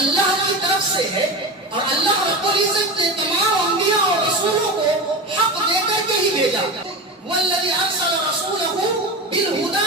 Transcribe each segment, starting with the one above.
اللہ کی طرف سے ہے، اور اللہ رب العزت نے تمام انبیاء اور رسولوں کو حق دے کر کے ہی بھیجا. والذی ارسل رسولہ بالہدی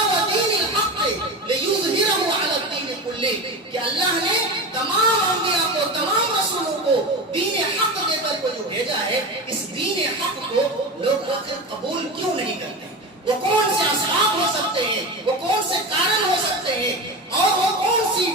ودین الحق لیظہرہ علی الدین کلہ، کہ اللہ نے تمام انبیاء کو، تمام رسولوں کو دین حق دے کر کو جو بھیجا ہے، اس دین حق کو لوگ آخر قبول کیوں نہیں کرتے؟ وہ کون سے اسباب ہو سکتے ہیں، وہ کون سے کارن ہو سکتے ہیں، اور وہ کون سی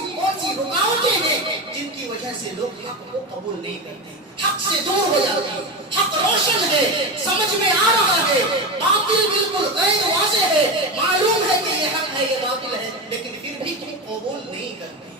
رکاوٹیں ہیں جن کی وجہ سے لوگ حق کو قبول نہیں کرتے، حق سے دور ہو جاتے ہیں؟ حق روشن ہے، سمجھ میں آ رہا ہے، باطل بالکل غیر واضح ہے، معلوم ہے کہ یہ حق ہے، یہ باطل ہے، لیکن پھر بھی تم قبول نہیں کرتے.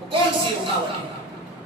وہ کون سی رکاوٹ ہے؟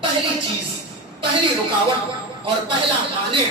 پہلی چیز، پہلی رکاوٹ اور پہلا مانع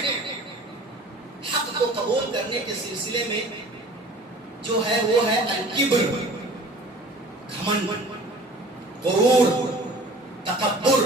حق کو قبول کرنے کے سلسلے میں جو ہے وہ ہے الکبر، گھمنڈ، غرور، تکبر.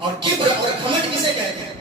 اور کبر اور گھمنڈ کسے کہتے ہیں؟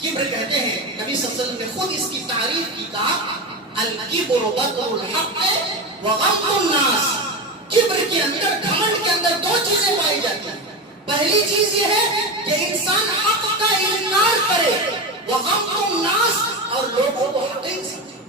کبر کہتے ہیں، نبی صلی اللہ علیہ وسلم نے خود اس کی تعریف کی، کہا الکبر بطر الحق وغمط الناس. کبر کے اندر، گھمنڈ کے اندر دو چیزیں پائی جاتی ہیں. پہلی چیز یہ ہے کہ انسان حق کا انکار کرے، وغمط الناس، اور لوگوں کو حقیر سمجھے،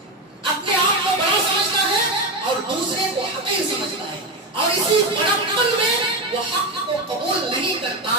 اپنے آپ کو بڑا سمجھتا ہے اور دوسرے کو حقیر سمجھتا ہے، اور اسی بڑپن میں وہ حق کو قبول نہیں کرتا،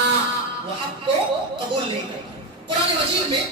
وہ حق کو قبول نہیں کرتا. قرآن مجید میں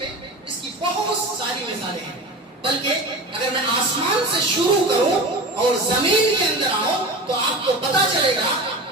اس کی بہت ساری مثالیں ہیں، بلکہ اگر میں آسمان سے شروع کروں اور زمین کے اندر آؤں تو آپ کو پتا چلے گا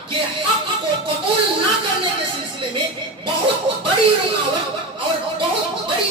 کہ حق کو قبول نہ کرنے کے سلسلے میں بہت بڑی رکاوٹ اور بہت بڑی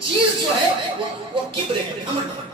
چیز جو ہے وہ کبر ہے، گھمنڈ ہے.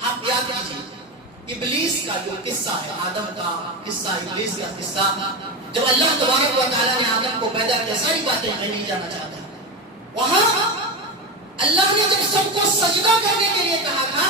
آپ یاد کیجیے ابلیس کا جو قصہ ہے، آدم کا قصہ، ابلیس کا قصہ، جب اللہ تبارک و تعالیٰ نے آدم کو پیدا کیا، ساری باتیں میں نہیں جانا چاہتا. وہاں اللہ نے جب سب کو سجدہ کرنے کے لیے کہا تھا،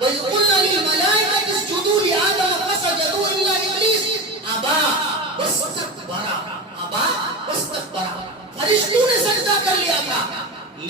وَإِذْ قُلْنَا لِلْمَلَائِكَةِ اسْجُدُوا لِآدَمَ فَسَجَدُوا إِلَّا إِبْلِيسَ أَبَىٰ وَاسْتَكْبَرَ. أَبَىٰ وَاسْتَكْبَرَ. فرشتوں نے سجدہ کر لیا تھا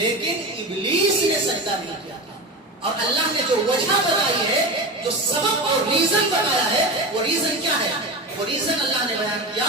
لیکن ابلیس نے سجدہ نہیں کیا تھا. اور اللہ نے جو وجہ بتائی ہے، جو سبب اور ریزن بتایا ہے، وہ ریزن کیا ہے؟ وہ ریزن اللہ نے بیان کیا،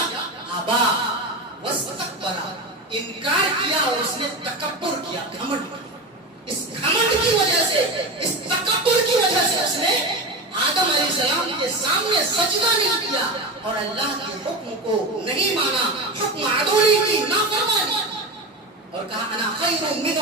ابا واستکبر، انکار کیا اور اس نے تکبر کیا، گھمنڈ کیا. اس گھمنڈ کی وجہ سے، اس تکبر کی وجہ سے اس نے آدم علیہ السلام کے سامنے سجدہ نہیں کیا اور اللہ کے حکم کو نہیں مانا، حکم عدولی کی نافرمانی، اور کہا انا خیر منہ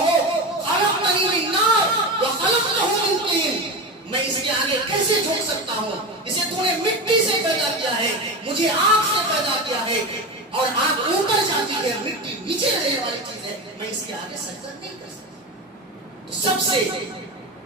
خلقتنی من نار وخلقتہ من طین. میں اس کے آگے کیسے جھک سکتا ہوں؟ اسے تو نے مٹی سے پیدا کیا ہے، مجھے آگ سے پیدا کیا ہے، اور آگ اوپر جاتی ہے، مٹی نیچے رہنے والی چیز ہے، میں اس کے آگے سجدہ نہیں کر سکتا. تو سب سے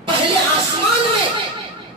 پہلے آسمان میں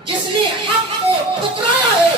جس نے حق کو ٹھکرایا ہے،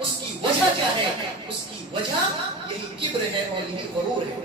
اس کی وجہ کیا ہے؟ اس کی وجہ یہی کبر ہے اور یہی غرور ہے.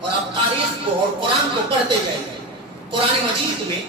اور آپ تاریخ کو اور قرآن کو پڑھتے جائیے. قرآن مجید میں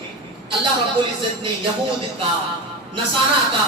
اللہ رب العزت نے یہود کا، نصارہ کا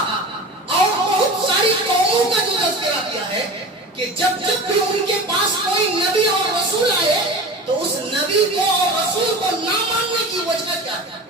اور بہت ساری قوموں کا جو تذکرہ کیا ہے کہ جب بھی ان کے پاس کوئی نبی اور رسول آئے تو اس نبی کو اور رسول کو نہ ماننے کی وجہ کیا ہے،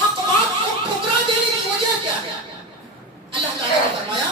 حق بات کو ٹھکرا دینے کی وجہ کیا ہے. اللہ تعالیٰ نے فرمایا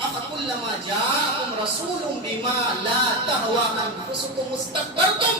أَفَكُلَّمَا جَاءَكُمْ رَسُولٌ بِمَا لَا تَهْوَىٰ أَنفُسُكُمُ اسْتَكْبَرْتُمْ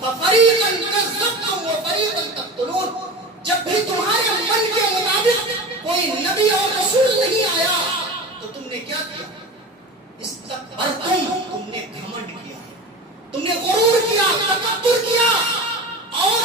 فَفَرِيقًا كَذَّبْتُمْ وَفَرِيقًا تَقْتُلُونَ. جب بھی تمہارے من کے مطابق کوئی نبی اور رسول نہیں آیا تو تم نے کیا کیا؟ استکبرتم، تم نے گھمنڈ کیا، تم نے غرور کیا، تکبر کیا. اور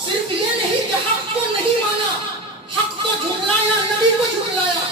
صرف یہ نہیں کہ حق کو نہیں مانا، حق کو جھٹلایا، نبی کو جھٹلایا،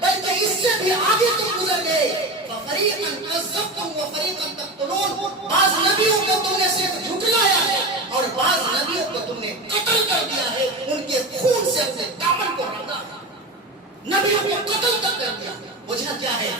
بلکہ اس سے بھی آگے تم گزر گئے. فَفَرِيقًا كَذَّبْتُمْ وَفَرِيقًا تَقْتُلُونَ. بعض نبیوں کو تم نے صرف جھٹلایا ہے اور بعض نبیوں کو تم نے قتل کر دیا ہے، ان کے خون سے اپنے دامن کو رنگا ہے، نبیوں کو قتل تک کر دیا. وجہ کیا ہے؟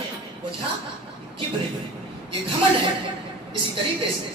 وجہ کبر ہے، یہ گھمنڈ ہے. اسی طریقے سے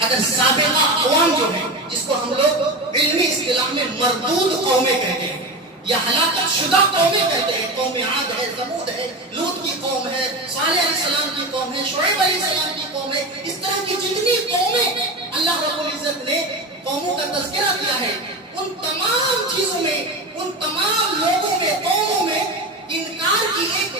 اگر سابقہ اقوام جو ہے، جس کو ہم لوگ علمی اصطلاح میں مردود قومیں کہتے ہیں یا ہلاکت شدہ قومیں کہتے ہیں، قوم عاد ہے، ثمود ہے، لوط کی قوم ہے، صالح علیہ السلام کی قوم ہے، شعیب علیہ السلام کی قوم ہے، اس طرح کی جتنی قومیں اللہ رب العزت نے قوموں کا تذکرہ کیا ہے، ان تمام چیزوں میں، ان تمام لوگوں میں، قوموں میں انکار کی ایک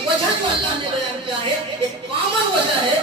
وجہ جو اللہ نے بیان کیا ہے، ایک کامن وجہ ہے،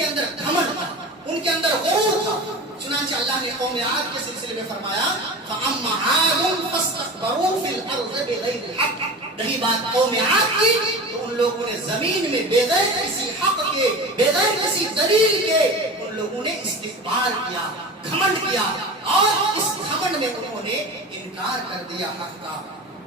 کے اندر گھمنڈ تھا، ان کے اندر غرور تھا. چنانچہ اللہ نے قوم عاد کے سلسلے میں فرمایا فَأَمَّا عَادٌ فَاسْتَكْبَرُوا فِي الْأَرْضِ بِغَيْرِ الْحَقِّ. رہی بات قوم عاد کی تو ان لوگوں نے زمین میں بغیر کسی حق کے، بغیر کسی دلیل کے ان لوگوں نے استکبار کیا، گھمنڈ کیا، اور اس گھمنڈ میں انہوں نے انکار کر دیا حق کا.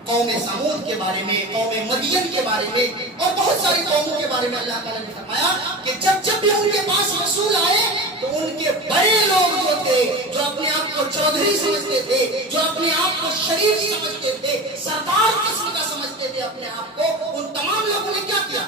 قوم سمود کے بارے میں، قوم مدین کے بارے میں اور بہت ساری قوموں کے بارے میں اللہ تعالیٰ نے فرمایا کہ جب بھی ان کے پاس رسول آئے تو ان کے بڑے لوگ جو تھے، جو اپنے آپ کو چودھری سمجھتے تھے، جو اپنے آپ کو شریف سمجھتے تھے، سردار قسم کا سمجھتے تھے اپنے آپ کو، ان تمام لوگوں نے کیا کیا؟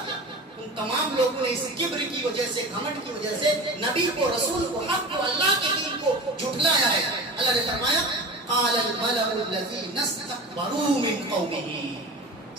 ان تمام لوگوں نے اس کبر کی وجہ سے، گھمنڈ کی وجہ سے نبی کو، رسول کو، حق کو، اللہ کے دین کو جھٹلایا ہے. اللہ نے فرمایا قال الملأ الذين استكبروا من قومه.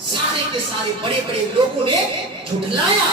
سارے کے سارے بڑے بڑے لوگوں نے جھٹلایا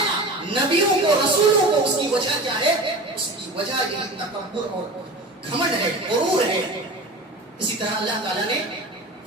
نبیوں کو، رسولوں کو. اس کی وجہ کیا ہے؟ اس کی وجہ یہی تکبر اور گھمنڈ ہے، غرور ہے. اسی طرح اللہ تعالیٰ نے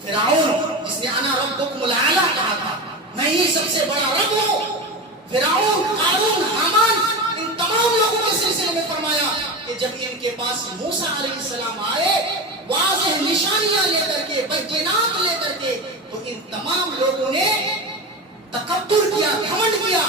فرعون، جس نے انا ربکم الاعلی کہا تھا، میں ہی سب سے بڑا رب ہوں، فرعون، قارون، حامان، ان تمام لوگوں کے سلسلے میں فرمایا کہ جب ان کے پاس موسیٰ علیہ السلام آئے واضح نشانیاں لے کر کے، بینات لے کر کے، تو ان تمام لوگوں نے تکبر کیا، گھمنڈ کیا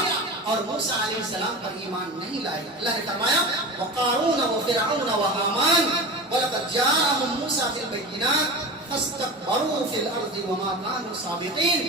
اور موسیٰ علیہ السلام پر ایمان نہیں لائے. اللہ نے فرمایا وقارون وفرعون وحامان ولقد جاءهم موسیٰ بالبینات فاستكبروا في الارض وما كانوا سابقین.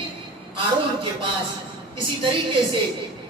قارون کے پاس اسی طریقے سے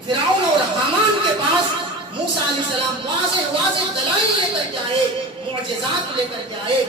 فرعون اور حامان کے پاس موسیٰ علیہ السلام واضح دلائل لے کر کے آئے، معجزات لے کر کے آئے،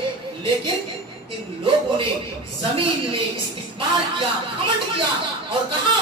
لیکن ان لوگوں نے زمین میں استکبار کیا، گھمنڈ کیا اور کہا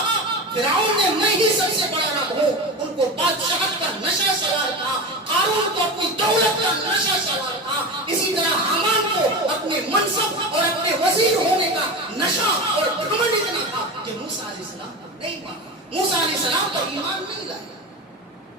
فرعون نے میں ہی سب سے بڑا رب ہوں. ان کو بادشاہت کا نشہ سوار تھا، قارون کو اپنی دولت کا نشہ سوار تھا، اسی طرح حامان کو اپنے منصب اور اپنے وزیر ہونے کا نشہ اور گھمنڈ اتنا تھا کہ موسیٰ علیہ السلام کو نہیں مانا، موسیٰ علیہ السلام پر ایمان نہیں لائے.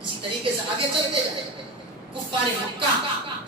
اسی طریقے سے آگے چلتے جائیں. کفار مکہ،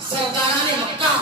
سرداران مکہ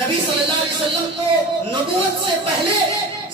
نبی صلی اللہ علیہ وسلم کو نبوت سے پہلے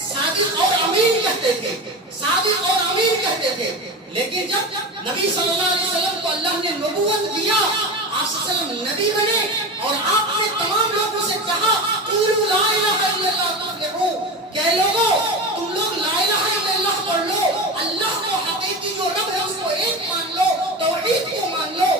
صادق اور امین کہتے تھے، صادق اور امین کہتے تھے. لیکن جب نبی صلی اللہ علیہ وسلم کو اللہ نے نبوت دیا، آپ صلی اللہ علیہ وسلم نبی بنے اور آپ نے تمام لوگوں سے کہا قولوا لا الہ الا اللہ تفلحوا، کہ لوگوں تم لوگ لا الہ الا اللہ پڑھ لو، اللہ کو حقیقی جو رب ہے اس کو ایک مان لو، توحید کو مان لو.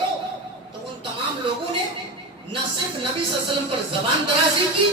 تو ان تمام لوگوں نے نہ صرف نبی صلی اللہ علیہ وسلم پر زبان درازی کی،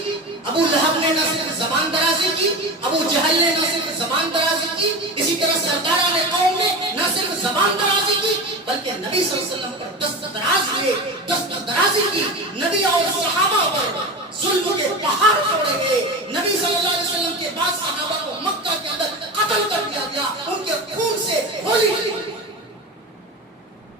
ابو لہب نے نہ صرف زبان درازی کی، ابو جہل نے نہ صرف زبان درازی کی، اسی طرح سرداران قوم نے نہ صرف زبان درازی کی بلکہ نبی صلی اللہ علیہ وسلم پر دست دراز ہوئے، دست درازی کی. نبی اور صحابہ پر ظلم کے پہاڑ توڑے گئے. نبی صلی اللہ علیہ وسلم کے بعد صحابہ کو مکہ کے اندر قتل کر دیا گیا، ان کے خون سے ہولی ہوئی.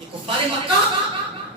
یہ کفار مکہ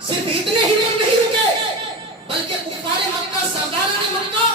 صرف اتنے ہی لوگ نہیں رکے بلکہ کفار مکہ، سرداران مکہ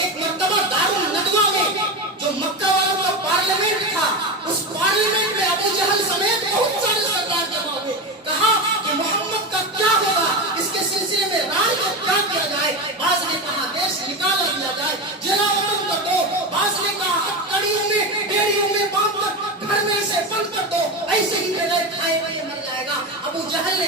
ایک مرتبہ دار الندوہ میں جو مکہ والوں کا پارلیمنٹ تھا، اس پارلیمنٹ میں ابو جہل سمیت بہت سارے سردار جمع ہوئے. کہا کہ محمد کا کیا ہوگا، اس کے سلسلے میں رائے کو کیا کیا جائے. بعض نے کہا دیش نکالا دیا جائے، جلا وطن کر دو. بعض نے کہا ہتھکڑیوں میں، بیڑیوں میں باندھ کر گھر میں اسے بند کر دو، ایسے ہی بغیر کھائے پیے مر جائے گا. ابو جہل نے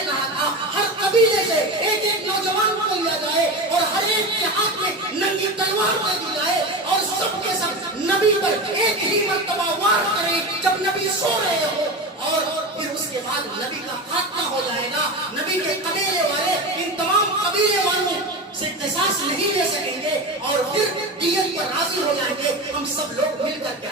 کہا تھا ہر قبیلے سے ایک ایک نوجوان کو لیا جائے اور ہر ایک کے ہاتھ میں ننگی تلوار دے دی جائے اور سب کے سب نبی پر ایک ہی مرتبہ وار کریں جب نبی سو رہے ہو، اور پھر اس کے بعد نبی کا خاتمہ ہو جائے گا. نبی کے قبیلے والے ان تمام قبیلے والوں سے قصاص نہیں لے سکیں گے اور پھر دیت پر راضی ہو جائیں گے. ہم سب لوگ مل کر کے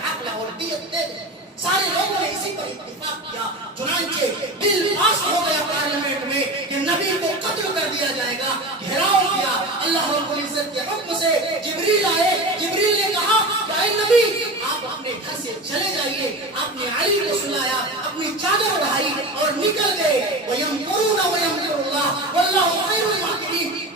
عقل اور دیت دے دیں. سارے لوگوں نے اسی پر اتفاق کیا. چنانچہ بل پاس ہو گیا پارلیمنٹ میں کہ نبی کو قتل کر دیا جائے گا. گھیراؤ کیا اللہ رب العزت کے حکم سے. جبریل آئے، جبریل نے کہا کہ اے نبی آپ اپنے گھر سے چلے جائیے. آپ نے علی کو سلایا، اپنی چادر اڑائی اور نکل گئے. وَيَمْكُرُونَ وَيَمْكُرُ اللَّهُ وَاللَّهُ خَيْرُ الْمَاكِرِينَ.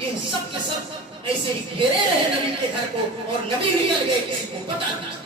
یہ سب کے سب ایسے ہی گھیرے رہے نبی کے گھر کو اور نبی نکل گئے، کسی کو پتہ نہیں.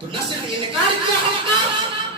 تو نہ صرف انکار کیا ہوتا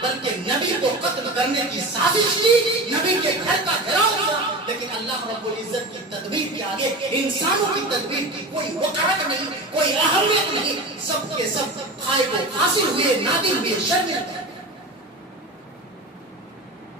بلکہ نبی کو قتل کرنے کی سازش کی، نبی کے گھر کا گھیراؤ کیا. لیکن اللہ رب العزت کی تدبیر کے آگے انسانوں کی تدبیر کی کوئی وقعت نہیں، کوئی اہمیت نہیں. سب کے سب کھائے کو حاصل ہوئے، نادم ہوئے، شرمندہ.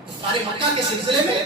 کفار مکہ کے سلسلے میں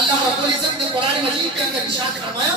اللہ رب العزت نے قرآن مجید کے اندر ارشاد فرمایا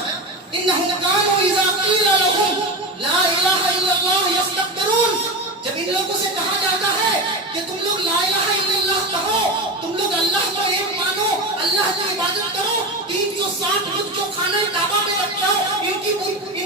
انہم کانوا اذا قیل لهم لا الہ الا اللہ یستکبرون. جب ان لوگوں سے کہا جاتا ہے کہ تم لوگ لا الہ الا اللہ کہو، تم لوگ اللہ کو ایک مانو، اللہ کی عبادت کرو، 360 بت جو خانہ کعبہ میں رکھاؤ ان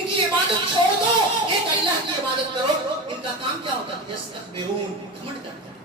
کی عبادت چھوڑ دو، ایک اللہ کی عبادت کرو، ان کا کام کیا ہوتا ہے؟ یستکبرون، گھمنڈ کرتے ہیں،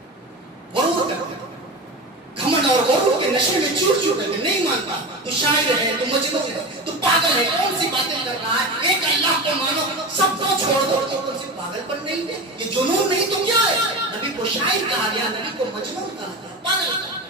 غرور کرتے ہیں. گھمنڈ اور غرور کے نشے میں چور چور کر کے نہیں مانتا تو شاعر ہے، تو مجنون ہے، تو پاگل ہے، کون سی باتیں کر رہا ہے؟ ایک اللہ کو مانو، سب کو چھوڑ دو. تو کون سی پاگل پر نہیں ہے؟ یہ جنون نہیں تو کیا ہے؟ نبی کو شاعر کہا گیا، نبی کو مجنون کہا گیا، پاگل کہا گیا.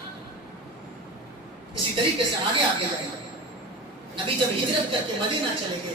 اسی طریقے سے آگے جائیں. نبی جب ہجرت کر کے مدینہ چلے گئے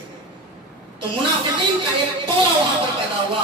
تو منافقین کا ایک ٹولہ وہاں پر پیدا ہوا،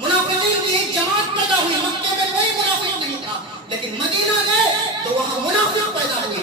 منافقین کی ایک جماعت پیدا ہوئی. مکے میں کوئی منافق نہیں تھا، لیکن مدینہ گئے تو وہاں منافق پیدا ہوئے.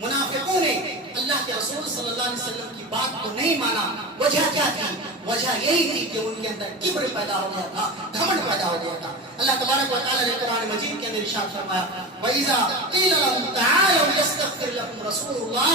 منافقوں نے اللہ کے رسول صلی اللہ علیہ وسلم کی بات کو نہیں مانا. وجہ کیا تھی؟ وجہ یہی تھی کہ ان کے اندر کبر پیدا ہو گیا تھا، گھمنڈ پیدا ہو گیا تھا. اللہ تبارک و تعالیٰ نے قرآن مجید کے اندر ارشاد فرمایا وَإِذَا قِيلَ لَهُمْ تَعَالَوْا يَسْتَغْفِرْ لَكُمْ رَسُولُ اللَّهِ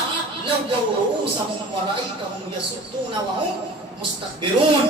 لَوَّوْا رُءُوسَهُمْ وَرَأَيْتَهُمْ يَصُدُّونَ وَهُمْ مُسْتَكْبِرُونَ.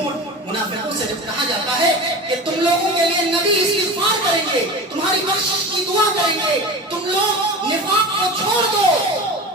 منافقوں سے جب کہا جاتا ہے کہ تم لوگوں کے لیے نبی استغفار کریں گے، تمہاری بخشش کی دعا کریں گے، تم لوگ نفاق کو چھوڑ دو،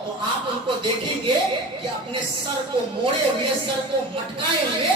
تو آپ ان کو دیکھیں گے کہ اپنے سر کو موڑے ہوئے، سر کو مٹکائے ہوئے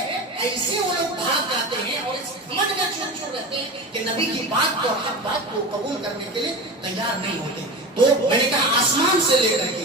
ایسے وہ لوگ بھاگ جاتے ہیں اور اس سمجھ میں چور رہتے ہیں کہ نبی کی بات کو، حق بات کو قبول کرنے کے لیے تیار نہیں ہوتے. تو میں نے کہا آسمان سے لے کر کے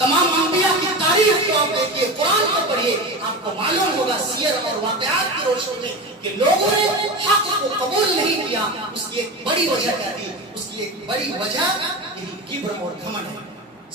تمام انبیاء کی تاریخ کو آپ دیکھیے، قرآن کو پڑھیے، آپ کو معلوم ہوگا سیر اور واقعات کی روشنی میں کہ لوگوں نے حق کو قبول نہیں کیا. اس کی ایک بڑی وجہ کیا تھی؟ اس کی ایک بڑی وجہ یہی کبر اور گھمنڈ ہے.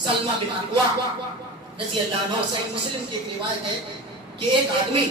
سلمہ بن اکوا رضی اللہ عنہ، صحیح مسلم کی ایک روایت ہے کہ ایک آدمی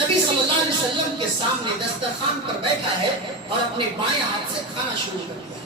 نبی صلی اللہ علیہ وسلم کے سامنے دسترخوان پر بیٹھا ہے اور اپنے بائیں ہاتھ سے کھانا شروع کر دیا.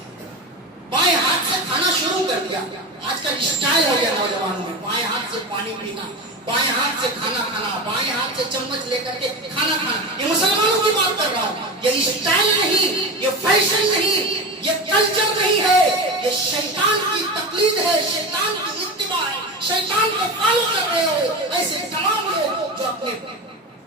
بائیں ہاتھ سے کھانا شروع کر دیا. آج کل اسٹائل ہو گیا نوجوانوں میں، بائیں ہاتھ سے پانی پینا، بائیں ہاتھ سے کھانا کھانا، بائیں ہاتھ سے چمچ لے کر کے کھانا کھانا. یہ مسلمانوں کی بات کر رہا ہوں. یہ اسٹائل نہیں، یہ فیشن نہیں، یہ کلچر نہیں ہے، یہ شیطان کی تقلید ہے، شیطان کی اتباع ہے، شیطان کو فالو کر رہے ہو. ایسے تمام لوگ جو اپنے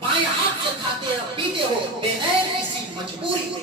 بائیں ہاتھ سے کھاتے اور پیتے ہو بغیر کسی مجبوری کے.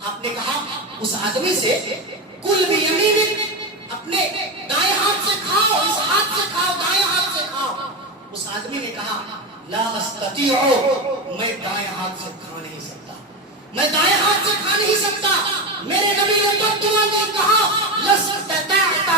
آپ نے کہا اس آدمی سے کل بھی یمینک، اپنے دائیں ہاتھ سے کھاؤ، اس ہاتھ سے کھاؤ، دائیں ہاتھ سے کھاؤ. اس آدمی نے کہا لا استطیع، میں دائیں ہاتھ سے کھا نہیں سکتا، میں دائیں ہاتھ سے کھا نہیں سکتا. میرے نبی نے تو تمہیں نہیں کہا لستطعت،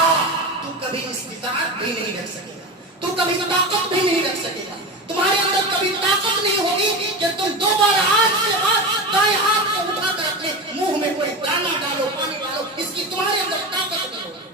تو کبھی استطاعت بھی نہیں رکھ سکے گا، تو کبھی طاقت بھی نہیں رکھ سکے گا، تمہارے اندر کبھی طاقت نہیں ہوگی کہ تم دوبارہ آج کے بعد دائیں ہاتھ کو اٹھا کر اپنے منہ میں کوئی دانا ڈالو، پانی ڈالو، اس کی تمہارے اندر طاقت نہیں ہوگی.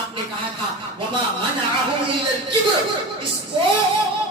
آپ نے کہا تھا وما منعه الا الكبر، اس کو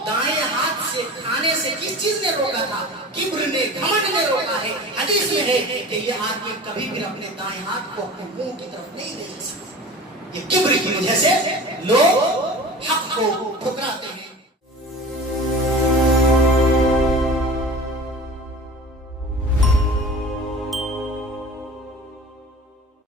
دائیں ہاتھ سے کھانے سے کس چیز نے روکا تھا؟ کبر نے، گھمنڈ نے روکا ہے. حدیث میں ہے کہ یہ آدمی کبھی بھی اپنے دائیں ہاتھ کو اپنے منہ کی طرف نہیں لے جا سکتا. یہ کبر کی وجہ سے لوگ